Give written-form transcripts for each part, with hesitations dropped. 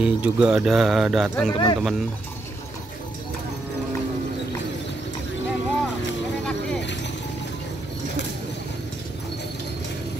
Ini juga ada datang teman-teman.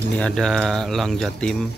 Ini ada Lang Jatim.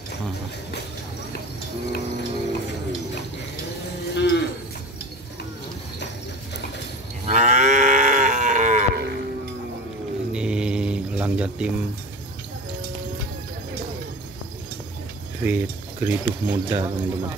Ini Lang Jatim fit geriduh muda teman-teman.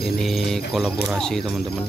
Ini kolaborasi teman-teman.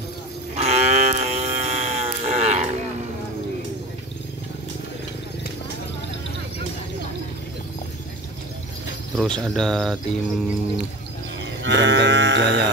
Terus ada tim Berandal Jaya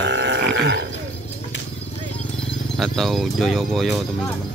atau Joyoboyo teman-teman.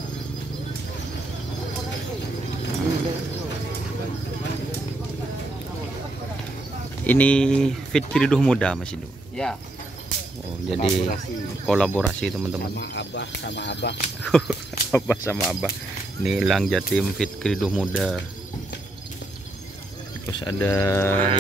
Ini fit geriduh muda Mas Indo. Ya. Oh, jadi kolaborasi teman-teman. Sama Abah sama Abah. Abah sama Abah. Ini Lang Jatim fit geriduh muda. Terus ada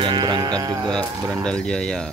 yang berangkat juga Berandal Jaya.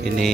Ini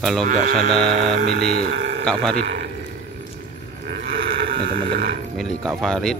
kalau nggak salah milik Kak Farid. Ini teman-teman, milik Kak Farid.